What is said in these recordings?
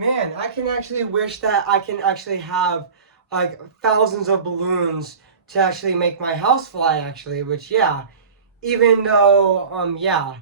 Man, I can actually wish that I can actually have like thousands of balloons to actually make my house fly actually, which yeah, even though yeah,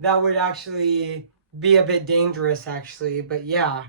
that would actually be a bit dangerous actually, but yeah.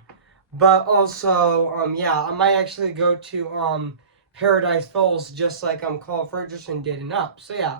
But also yeah, I might actually go to Paradise Falls just like Carl Ferguson did in Up. So yeah.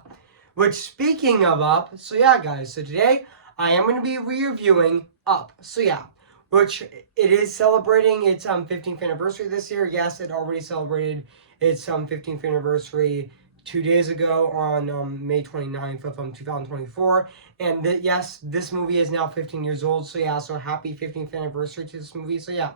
Which speaking of Up, so yeah guys, so today I am gonna be reviewing Up. So yeah. Which it is celebrating its 15th anniversary this year. Yes, it already celebrated its 15th anniversary 2 days ago on May 29th of 2024. And yes, this movie is now 15 years old. So yeah, so happy 15th anniversary to this movie. So yeah.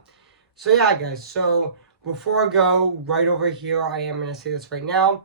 So yeah, guys. So before I go right over here, I am going to say this right now.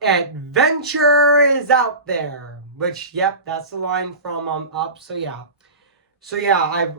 Adventure is out there. Which, yep, that's the line from Up. So yeah. So yeah,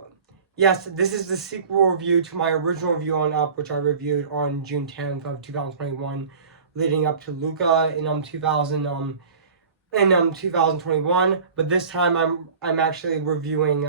yes, this is the sequel review to my original review on Up, which I reviewed on June 10th of 2021, leading up to Luca in 2021. But this time I'm actually reviewing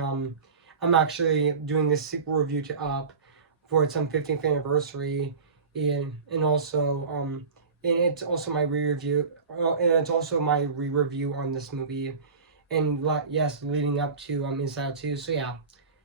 I'm actually doing this sequel review to Up for its 15th anniversary, and also and it's also my re-review and it's also my re-review on this movie, and yes, leading up to Inside Out 2. So yeah.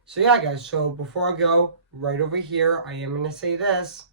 So yeah, guys. So before I go, right over here, I am gonna say this.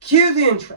Cue the intro.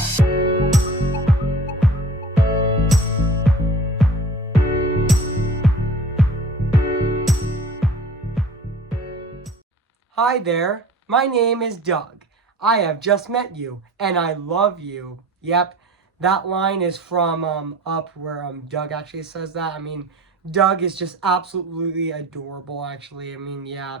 Hi there, my name is Doug. I have just met you, and I love you. Yep, that line is from Up, where Doug actually says that. I mean, Doug is just absolutely adorable. Actually, I mean, yeah,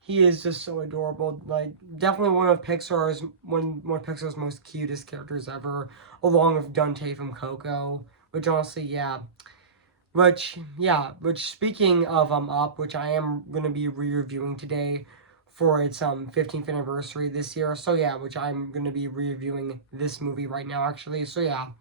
he is just so adorable. Like, definitely one of Pixar's most cutest characters ever, along with Dante from Coco. Which honestly, yeah. Which speaking of Up, which I am gonna be re-reviewing today for its 15th anniversary this year. So yeah, which I'm gonna be reviewing this movie right now actually. So yeah,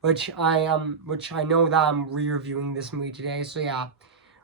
which I know that I'm re-reviewing this movie today. So yeah,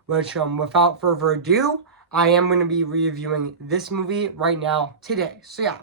which without further ado, I am gonna be reviewing this movie right now today. So yeah,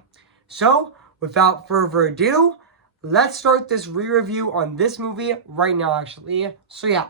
so without further ado, let's start this re-review on this movie right now actually. So yeah.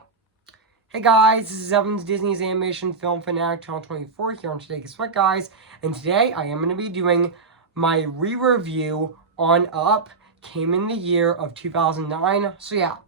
Hey guys, this is Evans, Disney's Animation Film Fanatic Channel 24 here on Today Guess What Guys, and today I am going to be doing my re-review on Up, came in the year of 2009, so yeah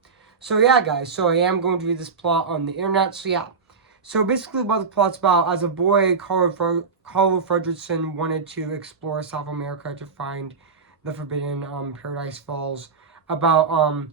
guys, so I am going to read this plot on the internet, so yeah. So basically what the plot's about, as a boy, Carl Fredrickson wanted to explore South America to find the forbidden Paradise Falls. About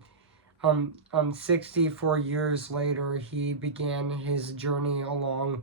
64 years later, he began his journey along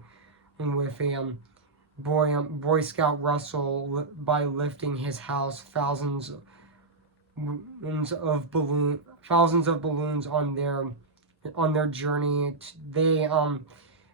with a Boy Scout Russell by lifting his house thousands of balloons on their journey. They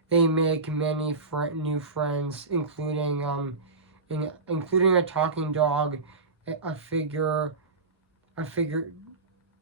make many new friends, including a talking dog, a figure a figure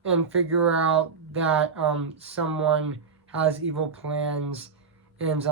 and figure out that someone has evil plans, and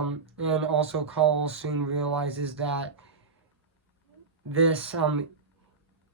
also Cole soon realizes that this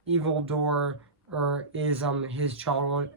evil door or is his childhood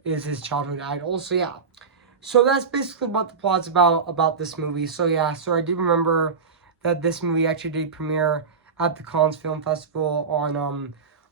idol. So yeah. So that's basically what the plot's about this movie. So yeah, so I do remember that this movie actually did premiere at the Cannes Film Festival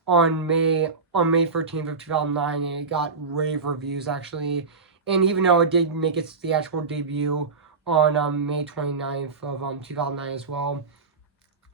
on May 13th of 2009, and it got rave reviews actually. And even though it did make its theatrical debut on May 29th of 2009 as well.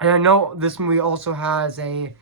And I know this movie also has a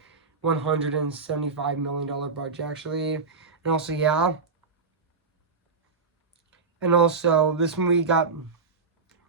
$175 million budget actually. And also yeah. And also this movie got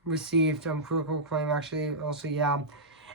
received critical acclaim actually. Also yeah.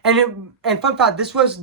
And fun fact, this was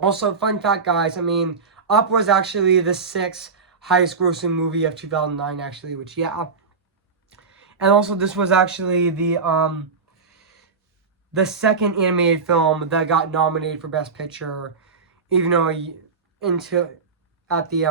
also, fun fact, guys, I mean, Up was actually the sixth highest grossing movie of 2009, actually, which, yeah. And also, this was actually the second animated film that got nominated for Best Picture even though until at the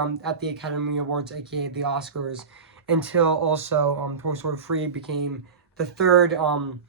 Academy Awards, aka the Oscars, until also Toy Story 3 became the third anime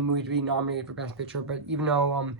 movie to be nominated for Best Picture. But even though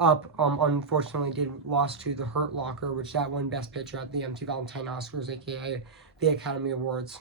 Up unfortunately did lost to The Hurt Locker, which that won Best Picture at the 2010 Oscars, aka the Academy Awards.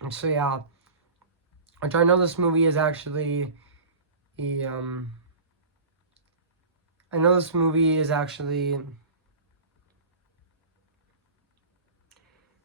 And so yeah, which I know this movie is actually a I know this movie is actually.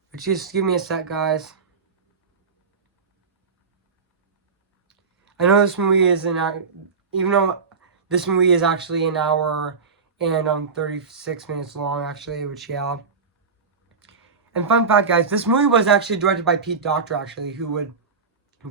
But just give me a sec, guys. I know this movie is even though this movie is actually an hour and 36 minutes long, actually, which yeah. And fun fact, guys, this movie was actually directed by Pete Docter, actually, who would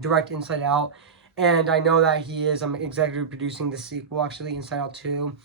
direct Inside Out, and I know that he is executive producing the sequel, actually, Inside Out 2,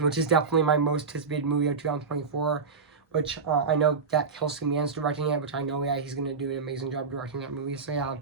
which is definitely my most anticipated movie of 2024. Which I know that Kelsey Mann's directing it, which I know he's gonna do an amazing job directing that movie. So yeah,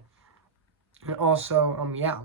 and also yeah.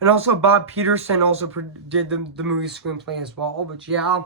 And also, Bob Peterson also did the movie screenplay as well. But yeah.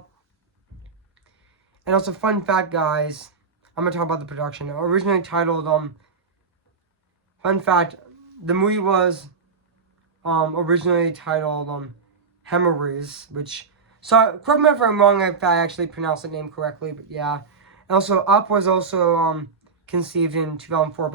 And also, fun fact, guys. I'm going to talk about the production. Originally titled, fun fact, the movie was originally titled Hemorrhoids, which, so correct me if I'm wrong if I actually pronounced the name correctly, but yeah. And also, Up was also conceived in 2004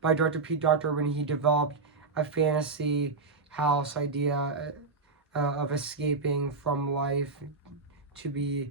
by director Pete Docter when he developed a fantasy house idea of escaping from life to be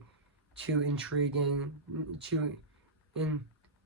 too intriguing, too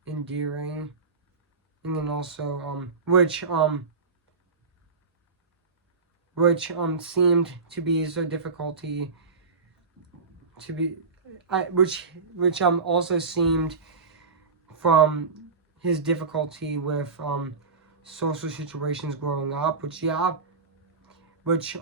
endearing, and then also which seemed to be so difficulty to be, which also seemed from his difficulty with social situations growing up, which yeah. Which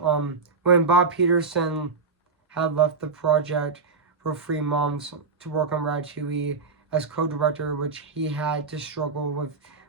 when Bob Peterson had left the project for 3 months to work on Ratatouille as co-director, which he had to struggle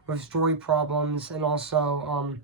with story problems and also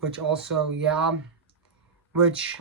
which also yeah, which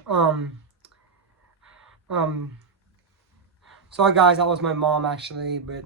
sorry guys, that was my mom actually, but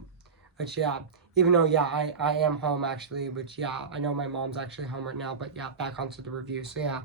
yeah. Even though, yeah, I am home actually, which, yeah, I know my mom's actually home right now, but, yeah, back onto the review, so, yeah.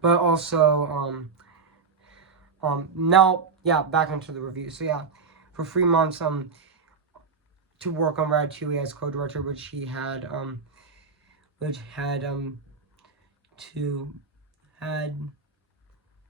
But also, now, yeah, back onto the review, so, yeah, for 3 months, to work on Ratatouille as co-director, which he had,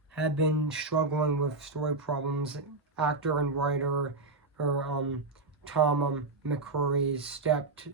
had been struggling with story problems, actor and writer, or, Tom McCurry stepped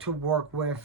to work with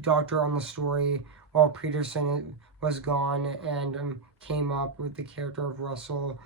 Doctor on the story while Peterson was gone and came up with the character of Russell.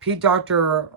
Pete Docter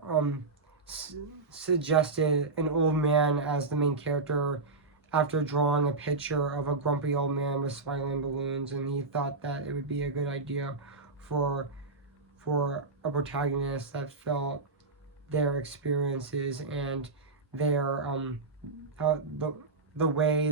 suggested an old man as the main character after drawing a picture of a grumpy old man with smiling balloons, and he thought that it would be a good idea for a protagonist that felt their experiences and their the way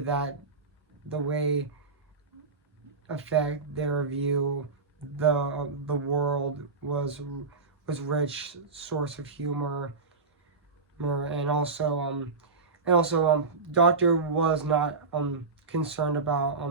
affect their view the world was rich source of humor, and also Doctor was not concerned about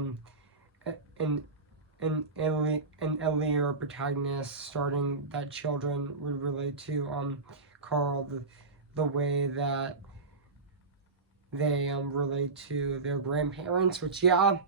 an an earlier protagonist starting that children would relate to Carl, the way that they relate to their grandparents, which yeah.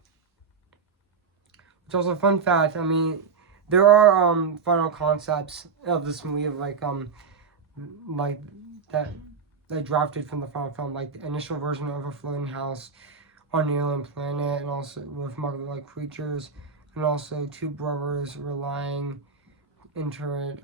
Which also fun fact, I mean, there are final concepts of this movie of like that drafted from the final film, like the initial version of a floating house on an alien planet, and also with mother-like creatures, and also two brothers relying into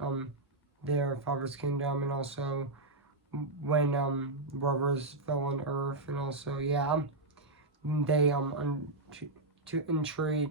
their father's kingdom, and also when brothers fell on Earth, and also yeah, they to intrigue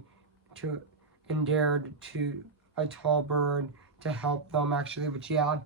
to endeared to a tall bird to help them actually, which yeah.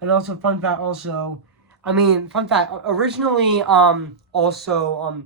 And also fun fact also, I mean fun fact originally also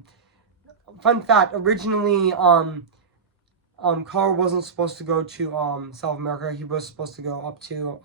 fun fact, originally, Carl wasn't supposed to go to South America. He was supposed to go up to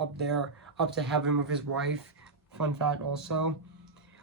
heaven with his wife. Fun fact also,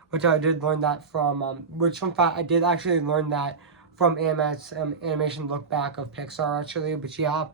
which I did learn that from which fun fact I did actually learn that from AMS animation look back of Pixar actually. But yeah,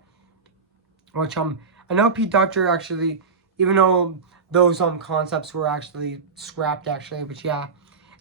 which I know Pete Docter actually, even though those concepts were actually scrapped actually, but yeah,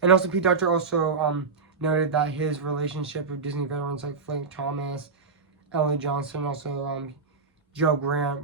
and also Pete Docter also noted that his relationship with Disney veterans like Frank Thomas, Ellie Johnson, also Joe Grant,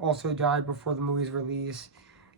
also died before the movie's release,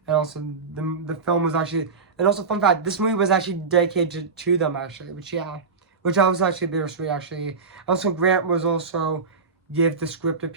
and also the film was actually, and also fun fact, this movie was actually dedicated to them actually, which yeah, which I was actually bittersweet actually. Also Grant was also give the script of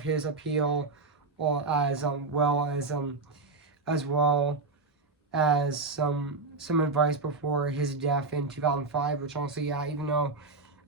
his appeal, or as well as some advice before his death in 2005, which also yeah, even though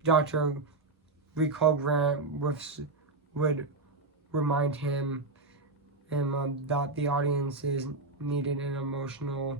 Dr. Recall Grant would remind him that the audience is needed an emotional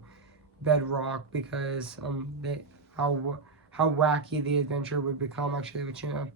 bedrock because how wacky the adventure would become actually, which yeah,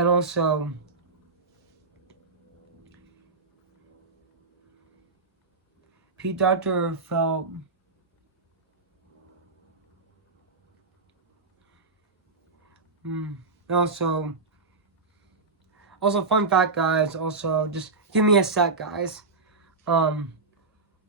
and also Pete Docter felt also fun fact guys, also just give me a sec guys.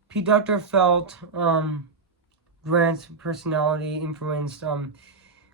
Pete Docter felt Grant's personality influenced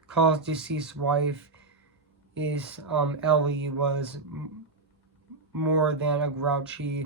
Carl's deceased wife is Ellie was more than a grouchy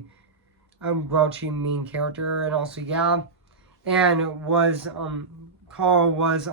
mean character, and also yeah, and was Carl was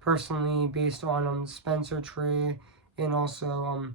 personally based on Spencer Trey, and also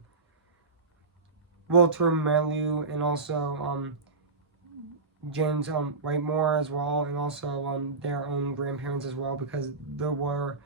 Walter Mellew, and also James Whitemore as well, and also their own grandparents as well, because there were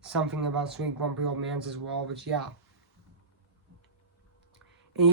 something about Sweet Grumpy Old Mans as well, which yeah. And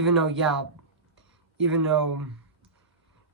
even though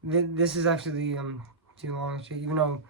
this is actually too long actually, even though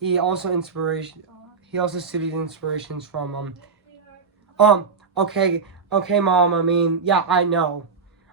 he also studied inspirations from okay, mom, I mean yeah, I know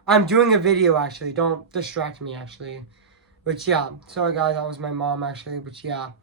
I'm doing a video actually, don't distract me actually, but yeah, sorry guys, that was my mom actually, but yeah,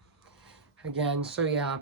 again, so yeah,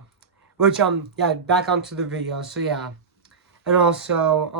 which yeah, back onto the video, so yeah, and also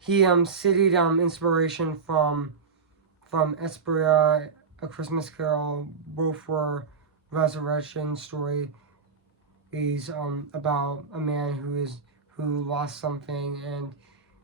he studied inspiration from Esperia, A Christmas Carol. Both were resurrection story is about a man who lost something and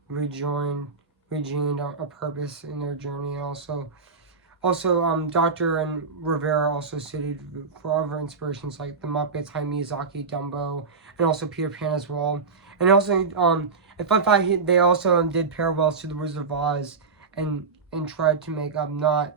regained a purpose in their journey. Also, Doctor and Rivera also studied for other inspirations like the Muppets, Hayao Miyazaki, Dumbo, and also Peter Pan as well. And also, in fun fact, they also did parallels to the Wizard of Oz and tried to make not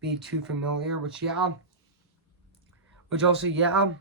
be too familiar, which yeah, which also yeah,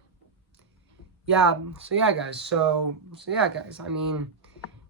yeah. So yeah, guys. So yeah, guys. I mean,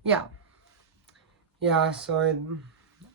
yeah, yeah.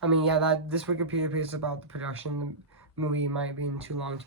I mean, yeah. That this Wikipedia page is about the production. The movie might be too long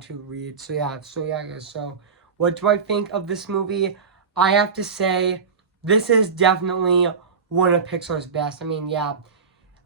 to read. So yeah, guys. So, what do I think of this movie? I have to say, this is definitely one of Pixar's best. I mean, yeah.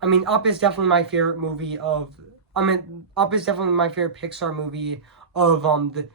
I mean, Up is definitely my favorite movie of. I mean, Up is definitely my favorite Pixar movie of the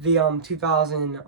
2000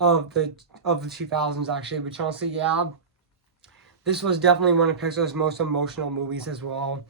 of the 2000s actually. Which honestly, yeah, this was definitely one of Pixar's most emotional movies as well.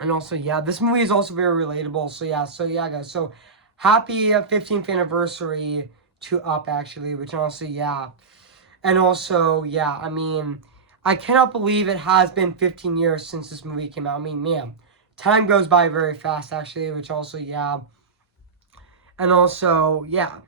And also, yeah, this movie is also very relatable. So yeah, guys. So happy 15th anniversary to Up actually. Which honestly, yeah. And also, yeah, I mean, I cannot believe it has been 15 years since this movie came out. I mean, man, time goes by very fast, actually, which also, yeah. And also, yeah.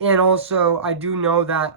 And also, I do know that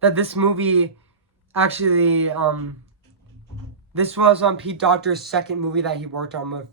this movie actually, this was Pete Docter's second movie that he worked on with.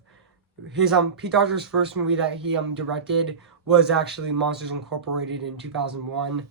His Pete Docter's first movie that he directed was actually Monsters Incorporated in 2001.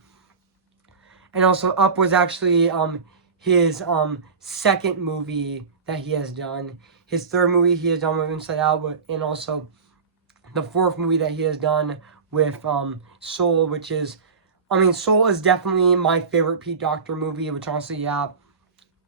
And also Up was actually his second movie that he has done. His third movie he has done with Inside Out, and also the fourth movie that he has done with Soul, which is, I mean, Soul is definitely my favorite Pete Docter movie, which honestly, yeah,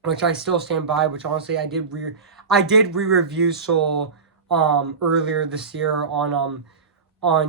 which I still stand by. Which honestly, I did re-review Soul earlier this year on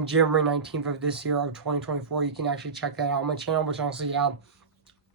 January 19th of this year of 2024. You can actually check that out on my channel. Which honestly, yeah,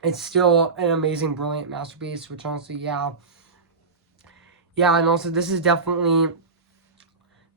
it's still an amazing, brilliant masterpiece. Which honestly, yeah, yeah, and also this is definitely.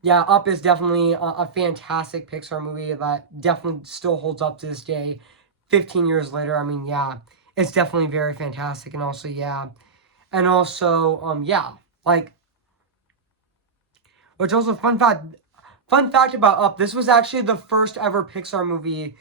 Yeah, Up is definitely a fantastic Pixar movie that definitely still holds up to this day, 15 years later. I mean, yeah, it's definitely very fantastic, and also, yeah, and also, yeah, like, which also fun fact about Up. This was actually the first ever Pixar movie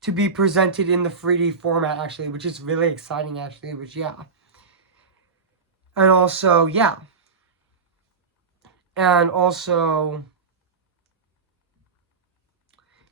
to be presented in the 3D format, actually, which is really exciting, actually. Which, yeah, and also, yeah, and also,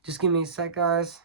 just give me a sec, guys.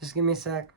Just give me a sec.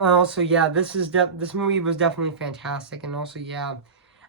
Also, yeah, this movie was definitely fantastic, and also, yeah,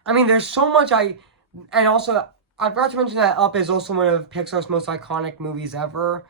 I mean, there's so much and also I forgot to mention that Up is also one of Pixar's most iconic movies ever,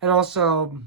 and also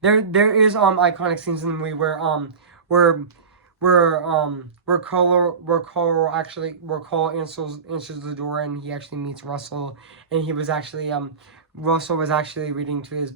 there is iconic scenes in the movie where where Cole answers the door and he actually meets Russell, and he was actually Russell was actually reading to his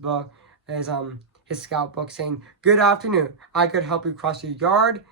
scout book saying, "Good afternoon. I could help you cross your yard.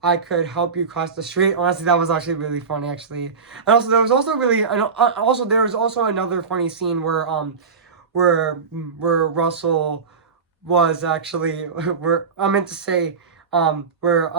I could help you cross the street." Honestly, that was actually really funny, actually. And also, there was also another funny scene where Russell was actually where I meant to say where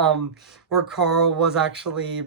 Carl was actually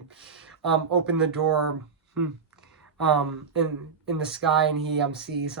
opened the door in the sky, and he sees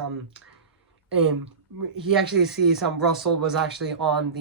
and he actually sees Russell was actually on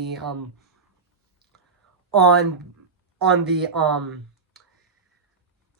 on the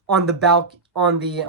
on the balc on the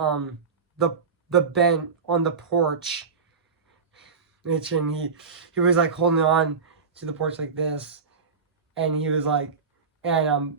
bench on the porch, which and he was like holding on to the porch like this, and he was like, and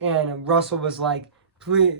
and Russell was like, please,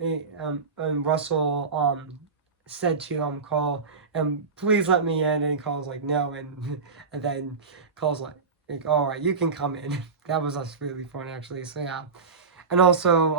and Russell said to Carl, and please let me in, and Carl's like no, and and then Carl's like all right, you can come in. That was us really fun, actually. So yeah, and also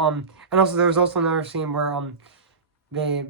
there was also another scene they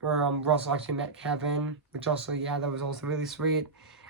where Russell actually met Kevin, which also, yeah, that was also really sweet,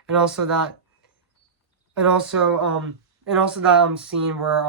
and also that and also that scene where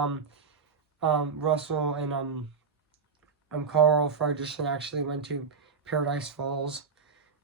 Russell and Carl Ferguson actually went to Paradise Falls.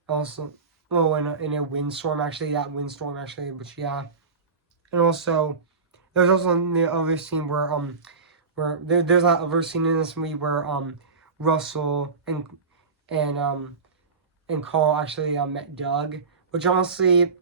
Also, oh, in a windstorm, actually, that windstorm, actually, which, yeah. And also, there's also the other scene where there's that other scene in this movie where Russell and um and Carl actually met Doug, which honestly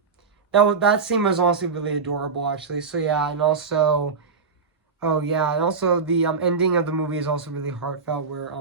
that scene was honestly really adorable, actually. So yeah, and also, oh yeah, and also the ending of the movie is also really heartfelt, where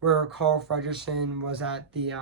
where Carl Fredrickson was at the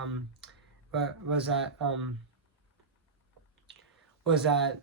was at was at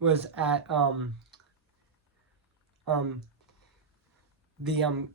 was at um the um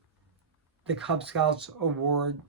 the Cub Scouts award,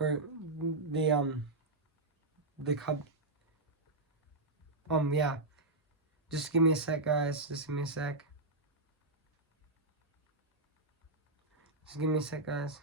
or the the Cub yeah. Just give me a sec, guys. Just give me a sec. Just give me a sec, guys.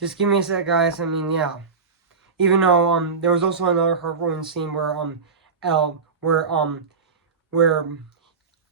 Just give me a sec, guys. I mean, yeah. Even though there was also another heartwarming scene where L where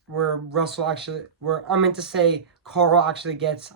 Russell actually where I meant to say Carl actually gets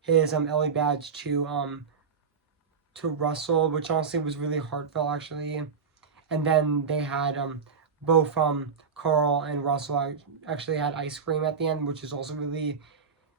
his Ellie badge to Russell, which honestly was really heartfelt, actually. And then they had both Carl and Russell actually had ice cream at the end, which is also really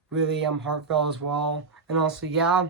really heartfelt as well. And also yeah,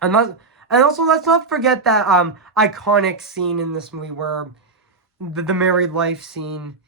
and let and also let's not forget that iconic scene in this movie where the married life scene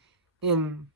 in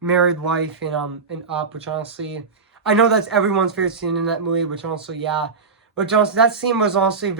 married life in Up, which honestly I know that's everyone's favorite scene in that movie, which also yeah, which also that scene was honestly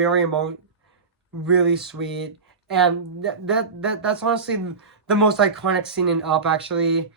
really sweet, and that's honestly the most iconic scene in Up actually.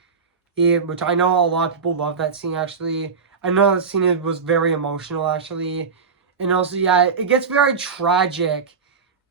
Yeah, which I know a lot of people love that scene actually. I know that scene was very emotional actually, and also yeah, it gets very tragic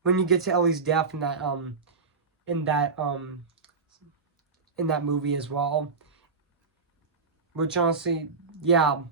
when you get to Ellie's death in that um in that movie as well. Which honestly, yeah,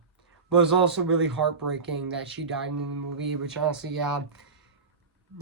was also really heartbreaking that she died in the movie. Which honestly, yeah,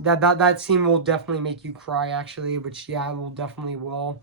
that scene will definitely make you cry actually. Which yeah, it will definitely will.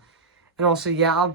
And also yeah,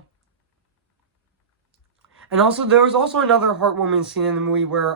and also there was also another heartwarming scene in the movie where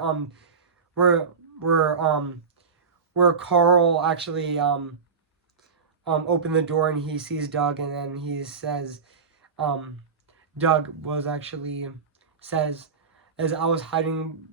where where Carl actually opened the door and he sees Doug and then he says um Doug was actually says as I was hiding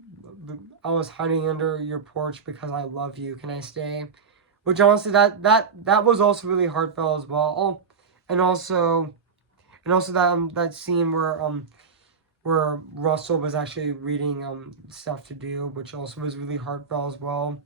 under your porch because I love you. Can I stay? Which honestly that was also really heartfelt as well. Oh, and also that scene where Russell was actually reading stuff to do, which also was really heartfelt as well.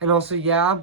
And also yeah,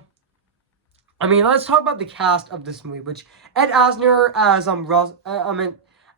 I mean, let's talk about the cast of this movie, which Ed Asner as Ed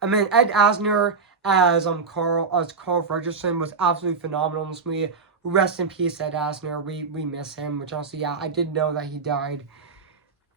Asner as Carl Fredrickson was absolutely phenomenal in this movie. Rest in peace, Ed Asner. We miss him. Which also, yeah, I did know that he died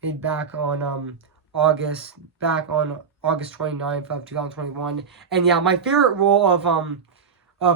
back on August 29th of 2021. And yeah, my favorite role of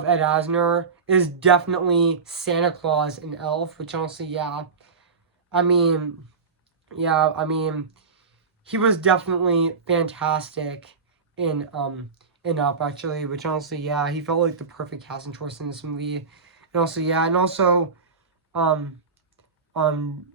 Ed Asner is definitely Santa Claus and Elf. Which honestly, yeah, I mean I mean, he was definitely fantastic in Up actually, which honestly, yeah, he felt like the perfect casting choice in this movie. And also, yeah, and also um um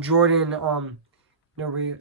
Jordan no re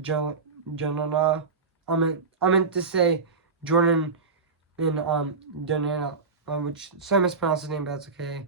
Jonah I meant to say Jordan in Donana, which so I mispronounced his name, but that's okay.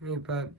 But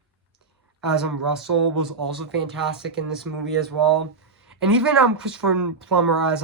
as Russell was also fantastic in this movie as well, and even Christopher Plummer as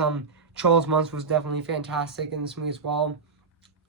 Charles Muntz was definitely fantastic in this movie as well.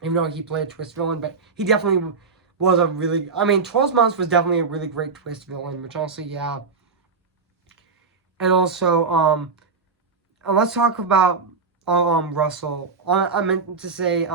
Even though he played a twist villain, but he definitely was a really. I mean, Charles Muntz was definitely a really great twist villain, which also yeah, and also let's talk about Russell. I meant to say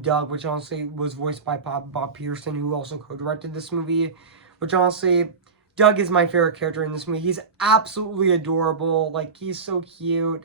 Doug, which honestly was voiced by Bob Peterson, who also co-directed this movie. Which honestly, Doug is my favorite character in this movie. He's absolutely adorable. Like he's so cute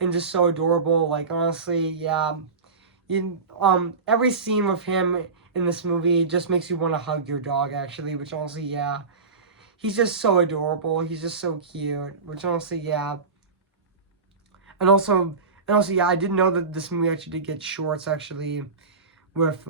and just so adorable. Like honestly, yeah. Every scene with him in this movie just makes you want to hug your dog. Actually, which honestly, yeah. He's just so adorable. He's just so cute. Which honestly, yeah. And also, yeah. I didn't know that this movie actually did get shorts actually with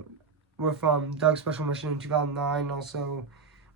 Doug's Special Mission in 2009. Also,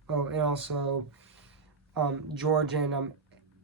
and also George and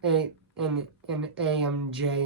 AMJ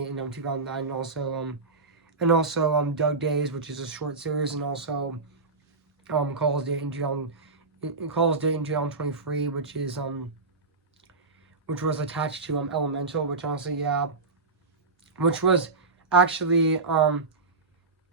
in 2009. And also Doug Days, which is a short series, and also Call's Day in 2023, which was attached to Elemental, which honestly yeah, which was actually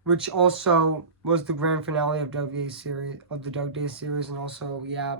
which also was the grand finale of the Doug Days series, and also yeah,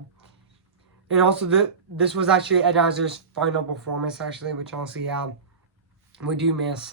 and also this was actually Ed Asner's final performance actually, which honestly yeah, we do miss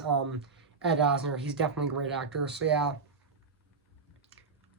Ed Asner. He's definitely a great actor. So yeah,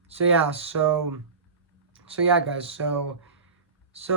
so yeah, so yeah, guys. So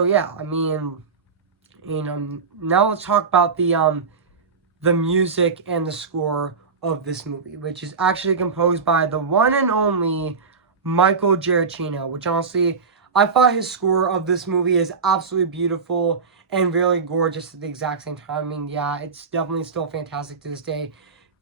yeah, I mean, now let's talk about the music and the score of this movie, which is actually composed by the one and only Michael Giacchino, which honestly, I thought his score of this movie is absolutely beautiful and really gorgeous at the exact same time. I mean, yeah, it's definitely still fantastic to this day.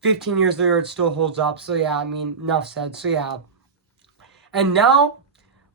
15 years later, it still holds up. So yeah, I mean, enough said. So yeah. And now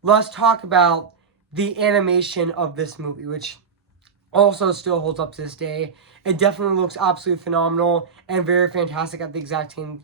let's talk about the animation of this movie, which also still holds up to this day. It definitely looks absolutely phenomenal and very fantastic at the exact same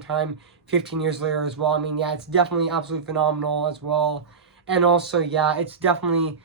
time. 15 years later as well. I mean, yeah, it's definitely absolutely phenomenal as well. And also, yeah, it's definitely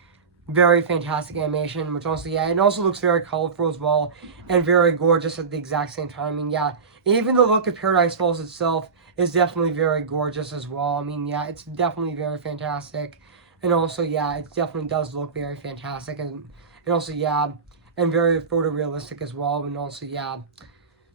very fantastic animation, which also, yeah, it also looks very colorful as well and very gorgeous at the exact same time. I mean, yeah, even the look of Paradise Falls itself is definitely very gorgeous as well. I mean, yeah, it's definitely very fantastic. And also, yeah, it definitely does look very fantastic. And also, yeah, and very photorealistic as well. And also, yeah.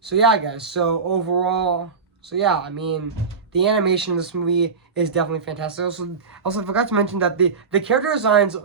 So, yeah, guys. So, overall, so yeah, I mean, the animation in this movie is definitely fantastic. Also forgot to mention that the character designs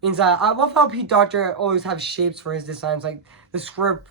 inside. I love how Pete Docter always have shapes for his designs, like the square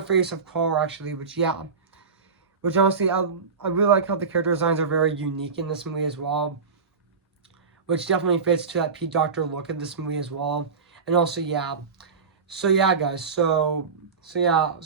face of Carl actually. Which yeah, which honestly I really like how the character designs are very unique in this movie as well. Which definitely fits to that Pete Docter look of this movie as well. And also yeah, so yeah, guys. So yeah.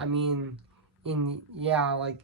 I mean, in yeah, like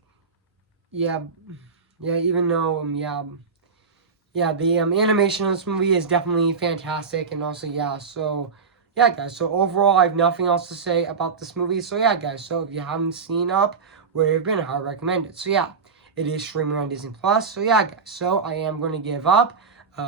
yeah, yeah. Even though yeah, the animation in this movie is definitely fantastic, and also yeah, so yeah, guys. So overall, I have nothing else to say about this movie. So yeah, guys. So if you haven't seen Up, where you've been, I recommend it. So yeah, it is streaming on Disney Plus. So yeah, guys. So I am going to give Up. 10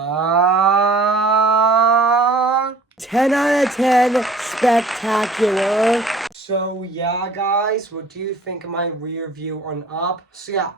out of 10, spectacular. So yeah, guys, what do you think of my review on Up? So yeah,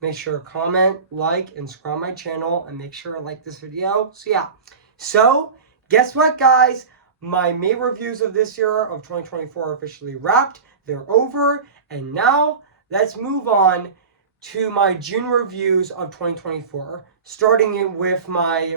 make sure to comment, like, and subscribe my channel, and make sure to like this video. So yeah, so guess what, guys? My May reviews of this year of 2024 are officially wrapped. They're over, and now let's move on to my June reviews of 2024. Starting it with my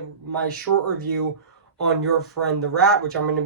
short review on Your Friend the Rat, which I'm going to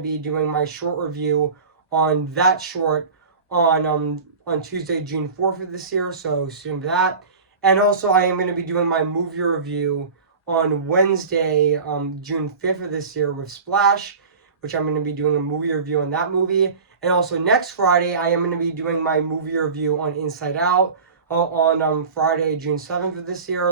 be doing my short review on that short on Tuesday, June 4th of this year, so soon that. And also I am going to be doing my movie review on Wednesday, June 5th of this year with Splash, which I'm going to be doing a movie review on that movie. And also next Friday, I am going to be doing my movie review on Inside Out on Friday, June 7th of this year,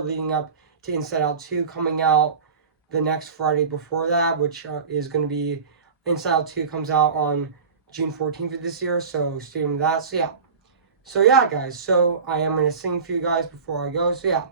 leading up to Inside Out 2 coming out the next Friday before that, which is going to be Inside Out 2 comes out on June 14th of this year, so stay tuned with that. So yeah, guys, so I am going to sing for you guys before I go, so yeah.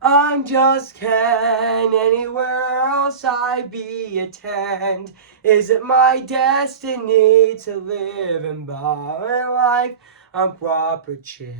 I'm just Ken, anywhere else I be attend. Is it my destiny to live and by life on property?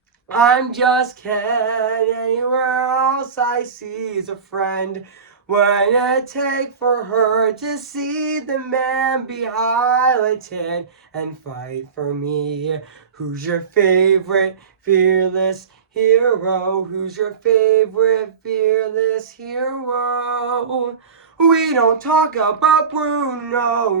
I'm just Ken, anywhere else I see is a friend. What it take for her to see the man be highlighted and fight for me? Who's your favorite fearless hero? Who's your favorite fearless hero? We don't talk about Bruno,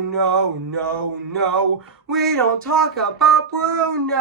no, no, no. We don't talk about Bruno,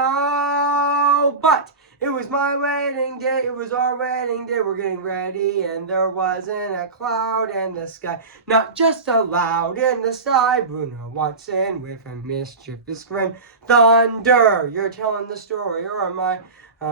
but it was my wedding day, it was our wedding day, we're getting ready, and there wasn't a cloud in the sky, not just a loud in the sky. Bruno walks in with a mischievous grin. Thunder, you're telling the story, or am I?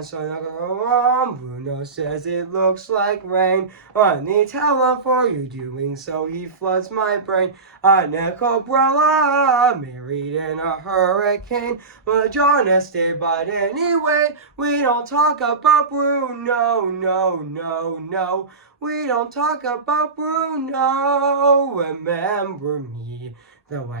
So I go on. Bruno says it looks like rain. I need talent for you doing so. He floods my brain. A nickel umbrella, married in a hurricane. Madonna stayed, but anyway, we don't talk about Bruno. No, no, no. We don't talk about Bruno. Remember me. Though I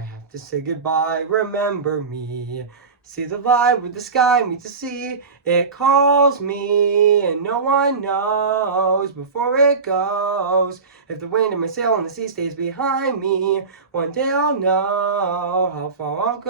have to say goodbye, remember me. See the light with the sky meets the sea. It calls me, and no one knows before it goes. If the wind in my sail and the sea stays behind me, one day I'll know how far I'll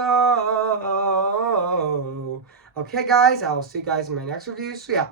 go. Okay, guys, I'll see you guys in my next review. So yeah,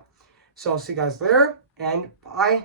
so I'll see you guys later, and bye.